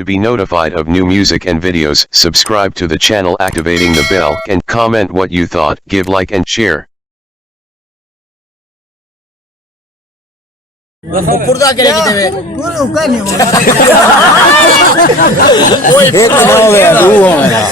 To be notified of new music and videos, subscribe to the channel activating the bell and comment what you thought, give like and share. पुर्दा करे की देवे पूरा का नहीं होगा एक ना हो गया दो हो गया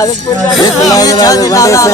अरे पूरा एक लाग बड़े से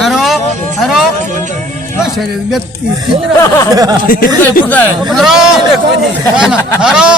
हरो हरो बस ये व्यक्ति पुर्दा है हरो हरो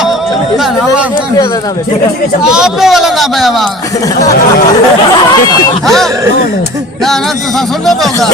आप वाला ना भाई ना तो सुन लो होगा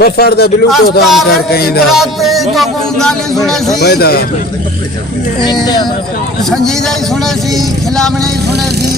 बफर दा ब्लूटूथ ऑन कर कहीं दा तो गाने सुने सी फायदा संजीदा ही सुने सी खिलामणे ही सुने सी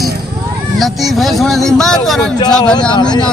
लतीफे सुने सी मैं तो रंजा भला मैं ना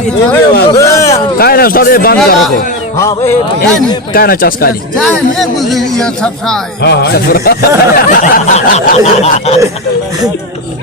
काय ना सारे बंद कर रखे हां भाई काय ना चस्का दी चाहे मैं गुजरी ये सफरा है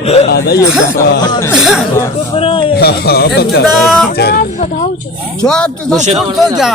ये तो जा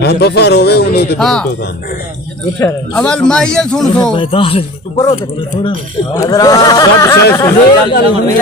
हां बफर होवे उनो तो ब्लूटूथ ऑन अवल मैं ये सुन तो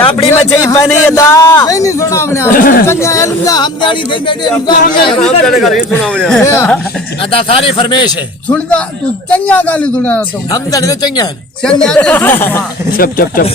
अपनी मचाई पानी दा नहीं सुना हमने संजय अलदा हम गाड़ी थे बैठे अदा सारी फरमाइश है सुनदा तू चंगा गाली सुना तो हम दड़े चंगा चंगा चप चप चप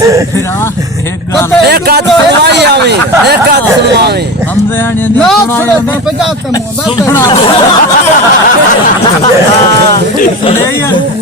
एक आध सुनाई आवे एक आध सुनाई हम जाने ना सुनो 50 तम बस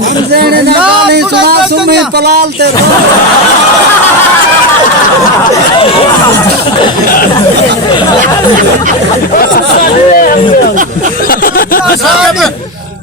हम जाने ना गाली सुना सुमी पलाल ते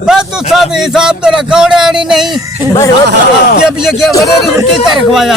बस तू सब हिसाब तो रखौड़े आनी नहीं ये भी क्या बड़े रोटी का रखवाया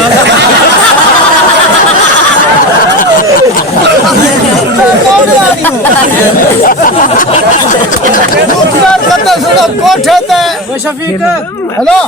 हेलो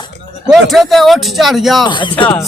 कोठे ते उठ चढ़ गया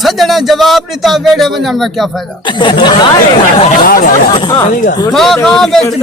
सजना जवाब दिता वेड़े वजन का क्या फायदा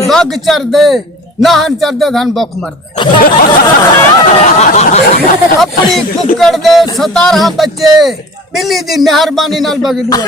बग चढ़ दे नाहन चढ़ दे धन बुख मर दे अपनी कुकड़ दे 17 बच्चे बिल्ली दी मेहरबानी नाल बगी दुआ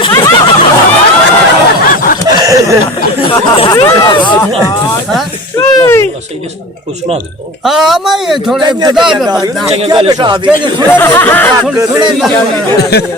हां मैं ये थोड़े बता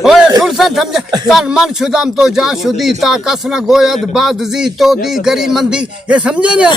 ओए सुन समझ तन मन शुदाम तो जा शुदी ता कसना गोयद बाद जी तो दी गरी मंदी ये समझे नहीं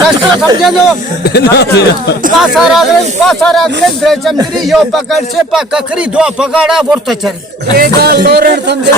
कष्ट समझे जो पासारा ग्रे चंद्री यो पकड़ से पकड़ी दो पगाड़ा वर्त चरी एक लोरन समझे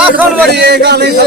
आखर बड़ी है गाली से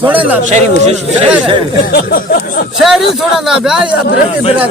सुने ना शेरी सुना ना भाई अब रेडी बिरा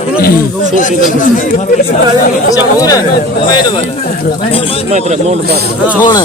सुना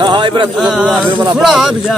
हां इब्रात थोड़ा हाथ जा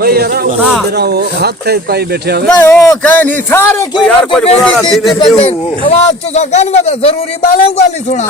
भाई यार तेरा वो हाथ है पाई बैठे नहीं ओ कहीं नहीं सारे की यार कुछ बोला आवाज तो गन में जरूरी बालों को नहीं सुना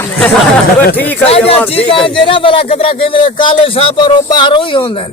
ठीक है ठीक है जरा बड़ा कतरा के मेरे काले सांप और बाहर ही होंगे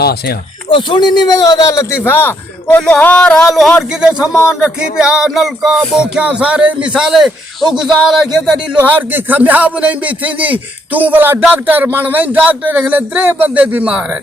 हां से ओ सुनी नहीं मैं लतीफा ओ लोहार की सामान रखी भी नलका बोखिया सारे मिसाले ओ गुजारा के तड़ी लोहार की खमियाब नहीं भी थी दी तू वाला डॉक्टर मन में डॉक्टर रखले 3 बंदे बीमार हैं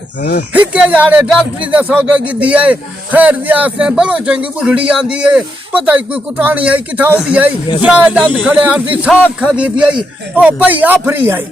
हिके जाड़े डॉक्टरी दे सौदे की दिए खैर दिया से बलो चंगी बुढ़ड़ी आंदी है पता ही कोई कुटानी आई किथा होदी आई सारे दंद खड़े आंदी साग खादी भी आई ओ भई आफरी आई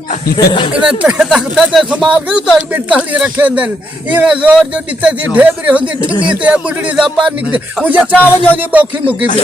इने तक ते संभाल के तो बिटली रखे दिन इने जोर जो दिते थी ढेबरी होंदी ठंडी ते बुढ़ड़ी दा बाहर निकले मुझे चावल जो दी बोखी मुकी भी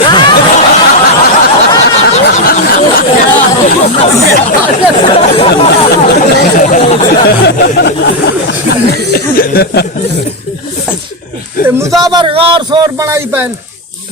मुजावर गार सोर बनाई पहन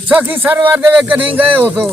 सखी सरवर देवे कहीं गए हो तो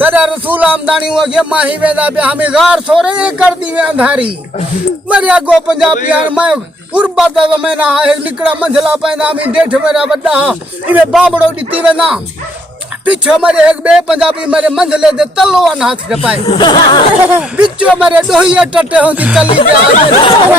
सदा रसूल आमदानी हुआ गया माही वेदा पे हमें गार सोरे कर दी वे अंधारी मरिया गो पंजाबी यार मैं उर्बा दा मैं ना है निकड़ा मंझला पैदा में डेठ मेरा बड़ा इवे बाबड़ो दिती वे ना पीछे मरे एक बे पंजाबी मरे मंझले दे तलो हाथ के पाए बिचो मरे दोहिया टट्टे होंदी चली पे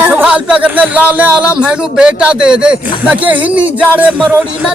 सवाल पे करने लाले आलम है नु बेटा दे दे मैं के हिन्नी जाड़े मरोड़ी में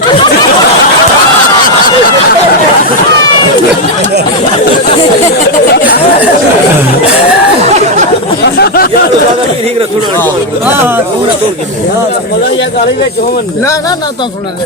ना ना ना तो सुना दे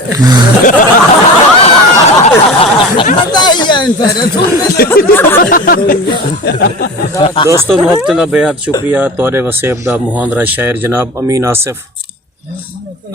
दोस्तों मुहब्बत का बेहद शुक्रिया तोरे वसेब दा मुहांदरा शायर जनाब अमीन आसिफ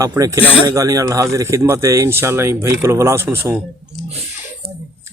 अपने खिलाने गाली नाल हाजिर खिदमत है इंशाल्लाह भाई को वला सुन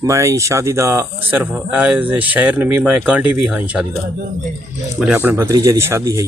मैं शादी दा सिर्फ एज ए शायर नहीं मैं कांटी भी हाँ शादी दा मेरे अपने भतीजे की शादी है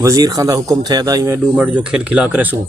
वजीर खान का हुक्म थे अदा मैं 2 मिनट जो खेल खिला करे सूँ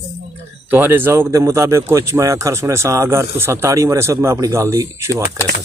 तुहारे ज़ौक दे मुताबिक कुछ मैं अखर सुने सा अगर तुसा ताड़ी मरे सो तो मैं अपनी गाल दी शुरुआत करे सा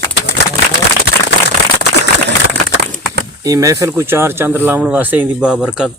ये महफिल को 4 चंद लावन वास्ते इंदी बाबरकत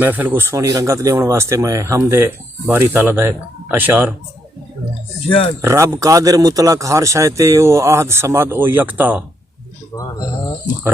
महफिल को सोनी रंगत लेवन वास्ते मैं हमदे बारी ताला दा एक अशार रब कादिर मुतलक हर शायते ओ आहद समद ओ यकता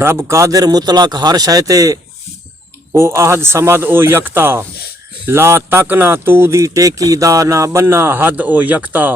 रब कादिर मुतलक हर शायते ओ आहद समद ओ यकता ला तक ना तू दी टेकी दा ना बन्ना हद ओ यकता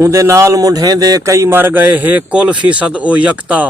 उंदे नाल मुंढेंदे कई मर गए है कुल फीसद ओ यकता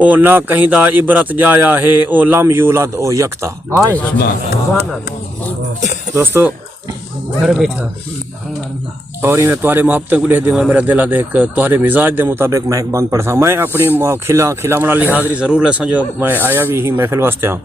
ओ ना कहीं दा इबरत जाया है ओ लम यूलद ओ यकता। दोस्तों घर बैठा और इन्हें तुम्हारे मोहब्बतें को दे दी मेरा दिल देख तुम्हारे मिजाज के मुताबिक मैं एक बंद पढ़ता मैं अपनी खिलावन वाली हाजरी जरूर ले जो मैं आया भी ही महफिल वास्ते हाँ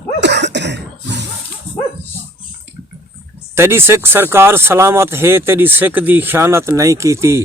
तेरी सिख सरकार सलामत है तेरी सिख दी ख्यानत नहीं की थी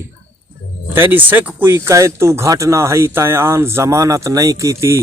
तेरी सिख कोई कहे तू घट ना है ताए आन जमानत नहीं की थी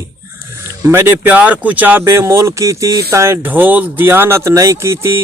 मेरे प्यार को चा बेमोल की थी ताए ढोल दियानत नहीं की थी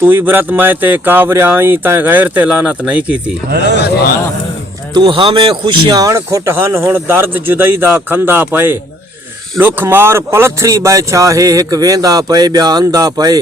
तू इबरत मैं ते कावरे आई ताए गैर ते लानत नहीं की थी तू हमें खुशियां खुट हन हुण दर्द जुदाई दा खंदा पए दुख मार पलथरी बैठा है एक वेंदा पए ब्या अंदा पए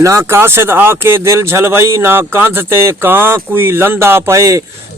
ना कासिद आके दिल झलवई ना कंध ते कां कोई लंदा पए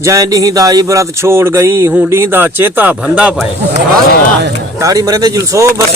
जै ॾींदा इबरत छोड़ गई हूं ॾींदा चेता भंदा पए ताड़ी मरे दे जुलसो बस।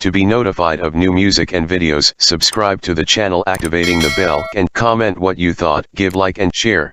To be notified of new music and videos, subscribe to the channel activating the bell and comment what you thought, give like and share.